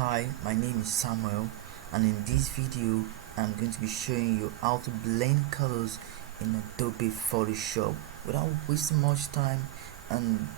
Hi, my name is Samuel, and in this video I'm going to be showing you how to blend colors in Adobe Photoshop without wasting much time and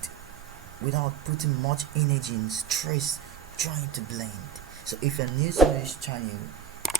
without putting much energy and stress trying to blend. So if you're new to this channel,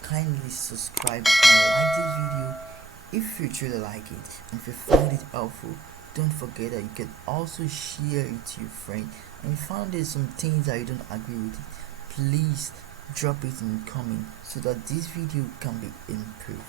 kindly subscribe and like this video if you truly like it, and if you find it helpful, don't forget that you can also share it to your friend. And if you found there's some things that you don't agree with it, please drop it in the comment so that this video can be improved.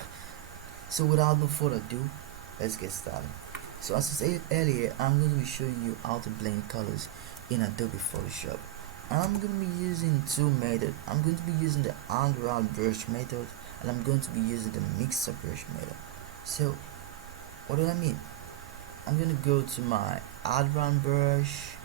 So without no further ado, let's get started. So as I said earlier, I'm going to be showing you how to blend colors in Adobe Photoshop. And I'm going to be using two methods. I'm going to be using the hand round brush method, and I'm going to be using the mixer brush method. So what do I mean? I'm going to go to my hand round brush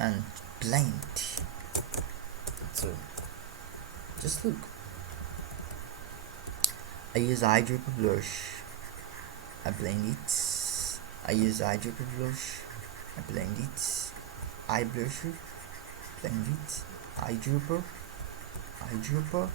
and blend. So just look, I use eyedropper blush, I blend it. I use eyedropper blush, I blend it. Eye blusher, blend it. Eyedropper, eyedropper,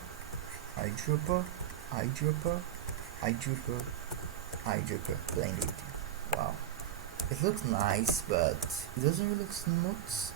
eyedropper, eyedropper, eyedropper, eyedropper, blend it. Wow, it looks nice, but it doesn't really look smooth.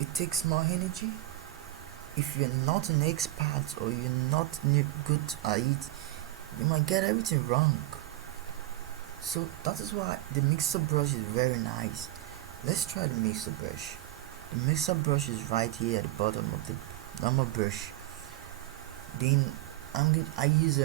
It takes more energy. If you're not an expert or you're not good at it, you might get everything wrong. So that is why the mixer brush is very nice. Let's try the mixer brush. The mixer brush is right here at the bottom of the normal brush. Then I use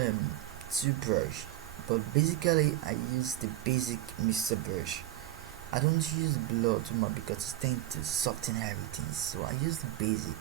two brush, but basically I use the basic mixer brush. I don't use the blur too much because it tends to soften everything, so I use the basic.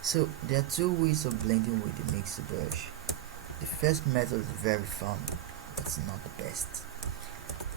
So there are two ways of blending with the mixer brush. The first method is very fun, but it's not the best.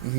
You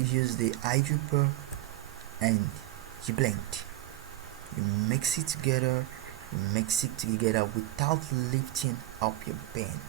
use the eyedropper and you blend. You mix it together. Without lifting up your pen.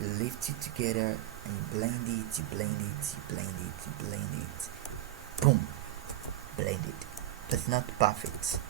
You lift it together and you blend it. Boom, blend it. That's not perfect.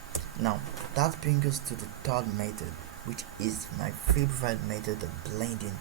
Now that brings us to the third method, which is my favorite method of blending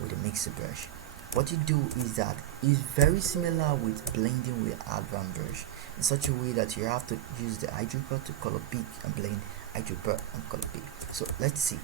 with a mixer brush. What you do is that it's very similar with blending with advanced brush, in such a way that you have to use the eyedropper to color pick and blend eyedropper and color pick. So let's see.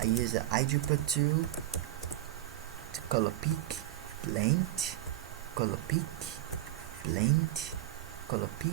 I use the eyedropper tool to color pick, blend, color pick, blend, color pick,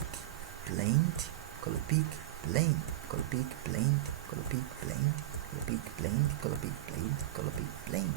blend, color pick, blend, color pick, blend, color pick, blend, color pick, blend, color pick, blend, color pick, blend.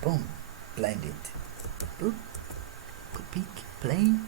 Boom, blend it. Boop, color pick, blend.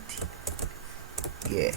Yeah,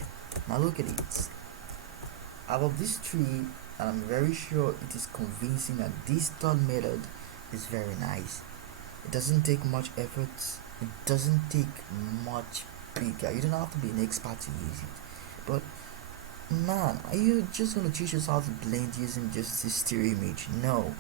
now look at it. Out of these three, I'm very sure it is convincing that this third method is very nice. It doesn't take much effort. It doesn't take much bigger. You don't have to be an expert to use it. But man, are you just gonna teach us how to blend using just this stereo image? No,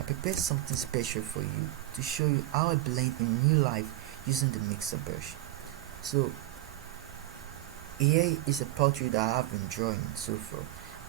I prepared something special for you to show you how I blend in real life using the mixer brush. So here is a portrait that I have been drawing so far,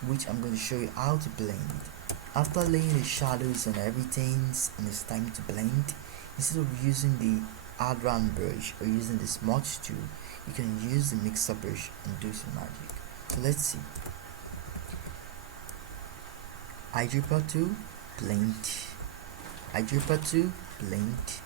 which I'm going to show you how to blend it. After laying the shadows and everything and it's time to blend, instead of using the hard round brush or using the smudge tool, you can use the mixer brush and do some magic. So let's see. Eyedropper tool, blend. Eyedropper tool, blend.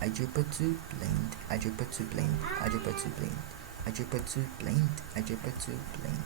Eyedropper tool, blend. Eyedropper tool, blend. Eyedropper tool, blend. Eyedropper tool, blend. Eyedropper tool, blend.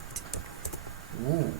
Whoa.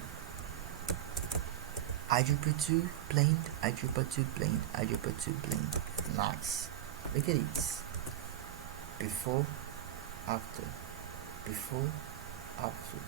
Eyedropper tool, blend. Eyedropper tool, blend. Eyedropper tool, blend. Nice. Look at it. Before, after. Before, after.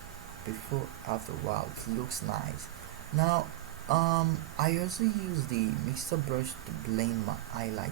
Before, after. Wow, it looks nice. Now I also use the mixer brush to blend my highlight,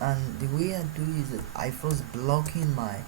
and the way I do is that I first block in my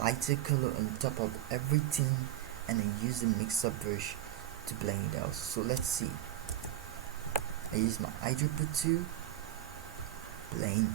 lighter color on top of everything, and I use the mixer brush to blend it out. So let's see. I use my eyedropper tool, blend,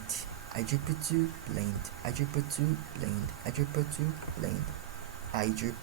eyedropper tool, blend, eyedropper tool, blend, eyedropper tool, blend. I2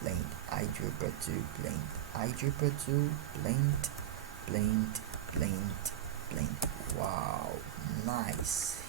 blend, I2 blend, I2 blend, blend, blend, blend. Wow, nice.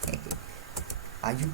I2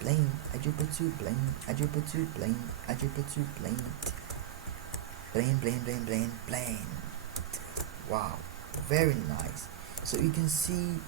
blend, I2 blend, I2 blend, I2 blend, blend, blend, blend, blend, blend. Wow, very nice. So you can see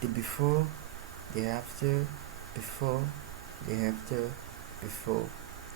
the before, the after, before, the after, before,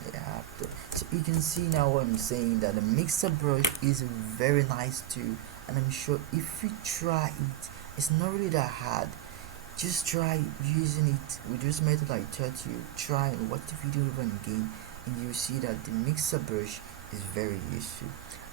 the after. So you can see now what I'm saying, that the mixer brush is very nice too, and I'm sure if you try it, it's not really that hard. Just try using it with this method I taught you. Try and watch the video even again, and you see that the mixer brush is very useful.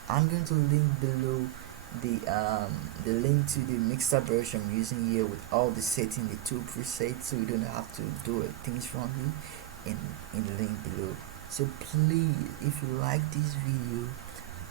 I'm going to link below the link to the mixer brush I'm using here with all the settings, the two presets, so you don't have to do things from me in the link below. So please, if you like this video,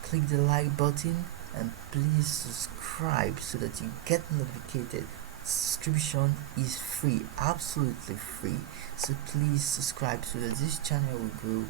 click the like button and please subscribe so that you get notified. Subscription is free, absolutely free. So please subscribe so that this channel will grow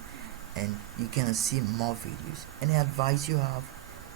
and you can see more videos. Any advice you have,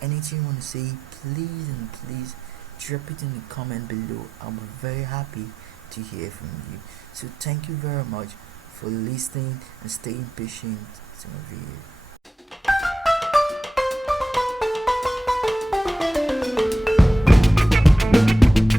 anything you want to say, please and please drop it in the comment below. I'm very happy to hear from you. So thank you very much for listening and staying patient to my video.